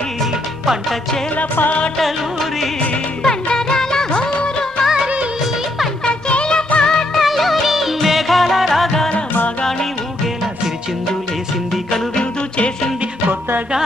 మారి పంట చేల పాటలూరి మేఘాల రాగాల మాగాణి ఊగేలా సిరిచిందులేసింది కలువిందు చేసింది కొత్తగా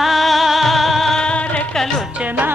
రెక్కలొచ్చెనా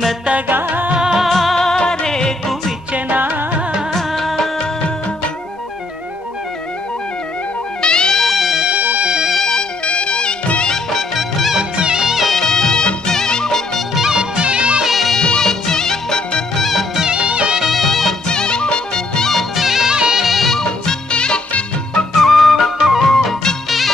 మెత్తగా రేకు విచ్చెనా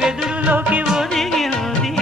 వెదురులోకి ఒదిగింది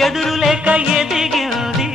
ఎదురులేక ఎదిగింది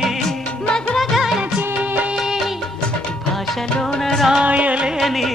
భాషలోన రాయలేని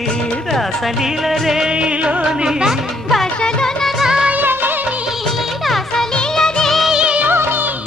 రాసలీల రేయిలోని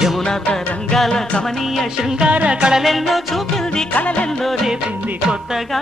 యమునా తరంగాల కమనీయ శృంగార కళలెన్నో చూపింది కళలెన్నో రేపింది కొత్తగా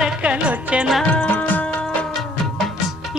రెక్కలొచ్చెనా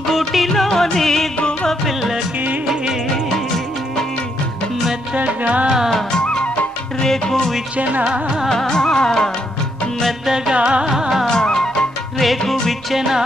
గుటిలోని గువ్వ పిల్లకి మెత్తగా రేకు విచ్చెనా మెత్తగా రేకు విచ్చెనా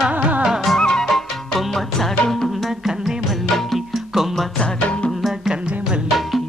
కొమ్మ చాటున్న కన్నె మల్లికి కొమ్మ చాటున్న కన్నె మల్లికి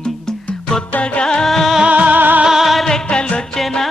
కొత్తగా రెక్కలొచ్చెనా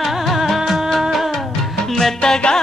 మెత్తగా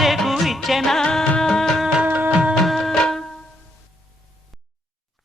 రేకు విచ్చెనా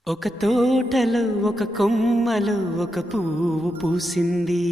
ఒక తోటలో ఒక కొమ్మలో ఒక పువ్వు పూసింది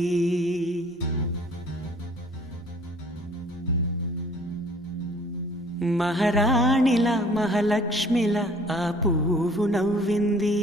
మహారాణిలా మహాలక్ష్మిలా ఆ పువ్వు నవ్వింది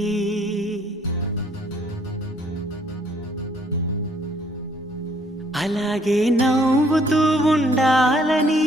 అలాగే నవ్వుతూ ఉండాలని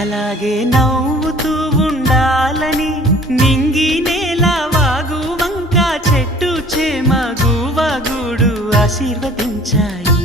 అలాగే నవ్వుతూ ఉండాలని నింగి నేల వాగు వంక చెట్టు చేమ గువగూడు ఆశీర్వదించాయి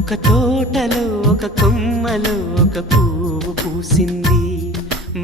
ఒక తోటలో ఒక కొమ్మలో ఒక పువ్వు పూసింది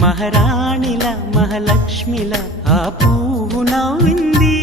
మహారాణిలా మహాలక్ష్మిలా ఆ పువ్వు నవ్వింది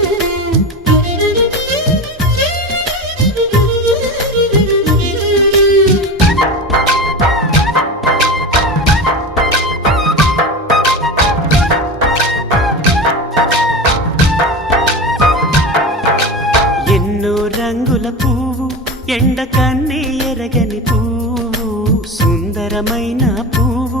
ఎండ కన్నే ఎరగని పువ్వు సుందరమైన పువ్వు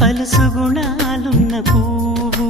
పలుసు గుణాలున్న పువ్వు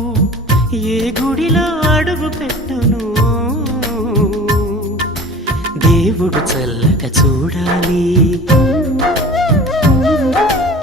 ఏ గుడిలో అడుగు పెట్టును దేవుడు చల్లగా చూడాలి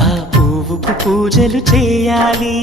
ఆ పువ్వుకు పూజలు చేయాలి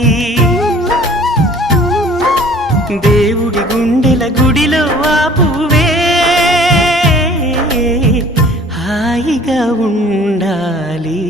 దేవుడి గుండెల గుడిలో ఆ పువ్వే హాయిగా ఉండాలి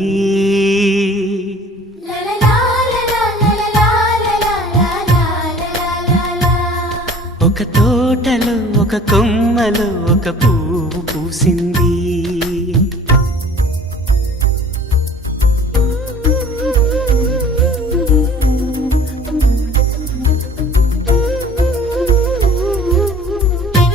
ఒక తోటలో ఒక కొమ్మలో ఒక పువ్వు పూసింది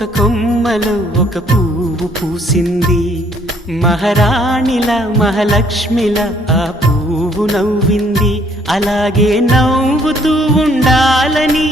ఒక కొమ్మలో ఒక పువ్వు పూసింది. మహారాణిలా మహాలక్ష్మిలా ఆ పువ్వు నవ్వింది. అలాగే నవ్వుతూ ఉండాలని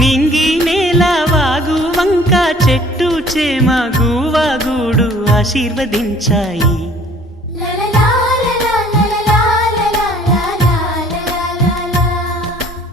నింగి నేల వాగు వంక చెట్టు చేమ గువాగూడు ఆశీర్వదించాయి.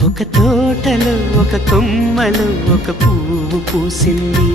ఒక తోటలో ఒక కొమ్మలో ఒక పువ్వు పూసింది.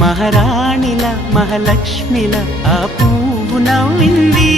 మహారాణిల మహాలక్ష్మిల ఆ పువ్వు నవ్వింది.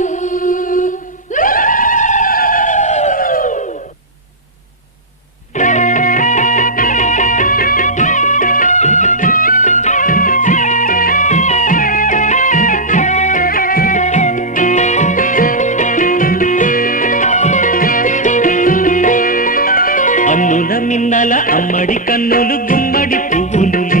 మిన్నల అమ్మడి కన్నులు గుమ్మడి పువ్వులులే,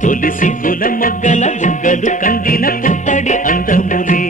తొలి సిగ్గుల మొగ్గల బుగ్గలు కందిన పుత్తడి అందములే,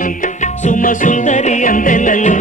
సుమ సుందరి అందెలలో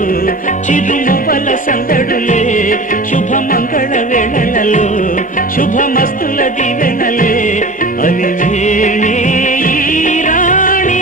చిరుమువల సందడులే, శుభమంగళ వేళలలో శుభమస్తుల దివెనలే, అలివేణే రాణి.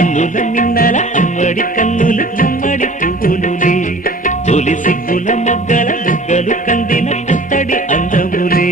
అన్నుల మిన్నల అమ్మడి కన్నులు గుమ్మడి పువ్వులులే, తొలి సిగ్గుల మొగ్గల బుగ్గలు కందిన పుత్తడి అందములే.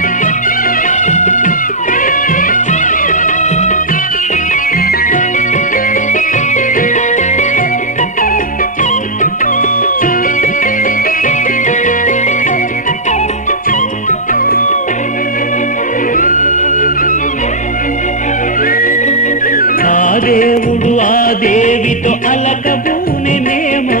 దేవుడు ఆ దేవితో అలకబూనెనేమో,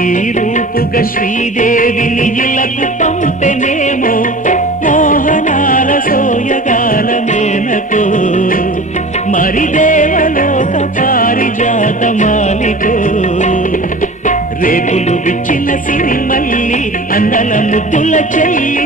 ఈ రూపుగా శ్రీదేవిని ఇలకు పంపెనేమో, మోహనాల సోయగాల మేనకో మరి దేవలోక పారిజాత మాలికో. రేపులు విచ్చిన సిరిమల్లి అందల ముద్దుల చెల్లి,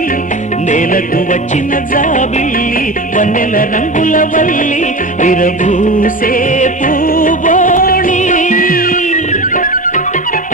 నేలకు వచ్చిన జాబిల్లి వన్నెల రంగుల వల్లి, విరబూసే పూబోణి.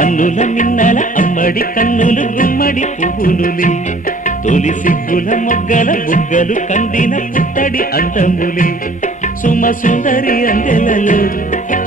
అన్నుల మిన్నల అమ్మడి కన్నులు గుమ్మడి పువ్వులులే, తొలి సిగ్గుల మొగ్గల బుగ్గలు కందిన పుత్తడి అందములే, సుమ సుందరి అందెలలో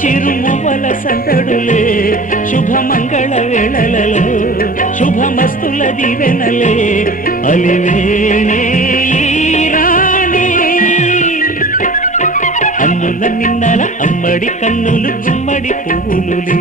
చిరుమువల సందడులే, శుభమంగళ వేళలలో శుభమస్తుల దివెనలే, అలివేణే రాణి. అన్నుల మిన్నల అమ్మడి కన్నులు గుమ్మడి పువ్వులులే,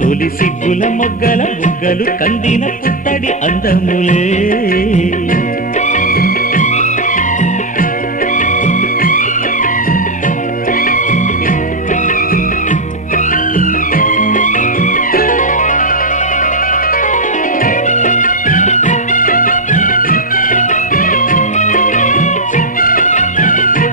తొలి సిగ్గుల మొగ్గల బుగ్గలు కందిన పుత్తడి అందములే.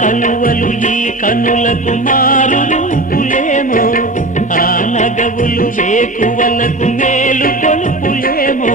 కలువలు ఈ కనులకు మారు రూపులేమో, ఆ నగవులు వేకువలకు మేలు కొలుపులేమో,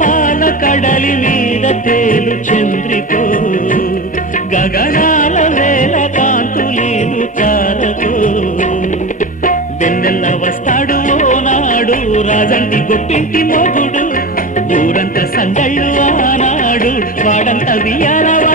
పాల కడలి మీద తేలు చంద్రికో, గగనాల వేల కాంతులీలు తారకో. వెన్నెల్ల వస్తాడు ఓనాడు రాజంటి గొప్పింటి మొగుడు, ఊరంతా సందళ్ళు ఆనాడు వాడంత వియాలవారు.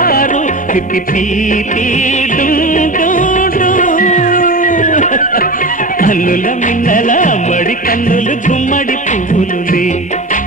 అల్లుల మిన్నల అమ్మడి కన్నులు గుమ్మడి పువ్వులులే,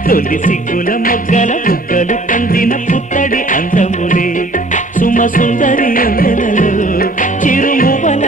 తొలి సిగ్గుల మొగ్గల బుగ్గలు కందిన పుత్తడి అందములే, సుమ సుందరి అందెలలో చిరుమువల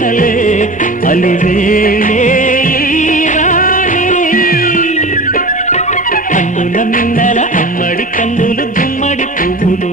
వెన్నెలలే అలివేణే రాణి అన్నుల మిన్నెల అమ్మడి కన్నులు గుమ్మడి పువ్వులు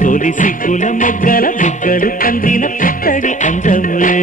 తొలి సిగ్గుల మొగ్గల బుగ్గలు కందిన పుట్టడి అందములే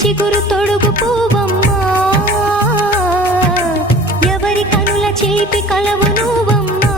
చిగురు తొడుగు పూవమ్మా ఎవరి కనుల చేపి కలవు నువ్వమ్మా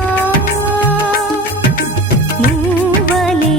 నువ్వలే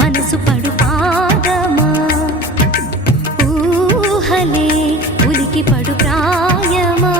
మనసు పడు పాదమా ఊహలే ఉలికి పడు ప్రాయమా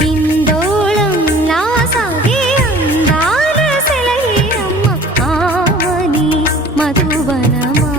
హిందోళం లా సాగే అందాల సెలయేరమ్మ ఆమని మధువనమా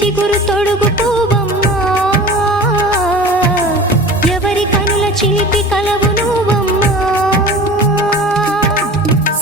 చిగురు తొడుగు పూవమ్మా ఎవరి కనుల చిలిపి కలవు నువ్వమ్మా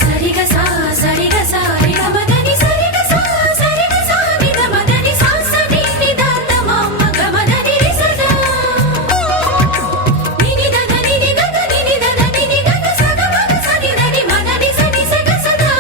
సరిగ సా సరిగ సా రిగ మదని సరిగ సా సరిగ సా నిద మదని సా సని నిదాత మమ్మ గమదని రిసదా నిని దద నిని గగ నిని దద నిని గగ సగ మగ సని దని మదని సని సగ సదా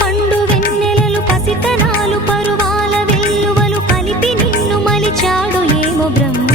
పండు వెన్నెలలు పసితనాలు పరువాల వెల్లువలు కలిపి నిన్ను మలిచాడు ఏమో బ్రహ్మ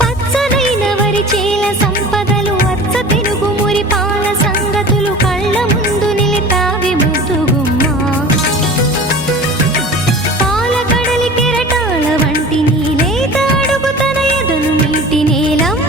పచ్చనైన వరి చేల సంపదలు అచ్చ పెనుగు మురి పాల సంగతులు కళ్ళ ముందు నిలితావి ముద్దుగుమ్మ పాల కడలి కెరటాల వంటి నీలేత అడుగు తన ఎదను నీటి నేలమ్మ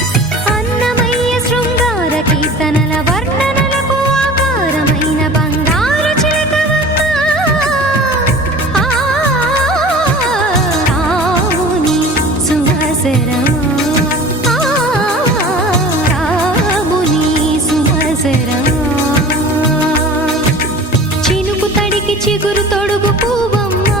చిగురు తొడుగు పూవమ్మా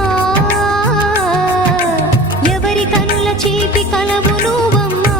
ఎవరి కనుల చీపి కలవు నువ్వమ్మా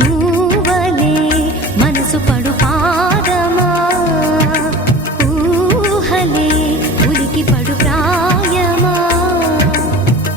నువ్వలే మనసు పడు పాదమా ఊహలే ఉలికి పడు ప్రాయమా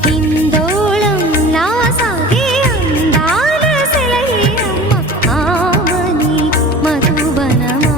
హిందోళం లా సాగే అందాల సెలయేరమ్మ ఆమని మధువనమా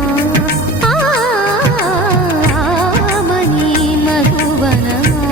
ఆమని మధువనమా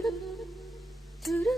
తురు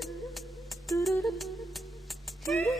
తురు తురు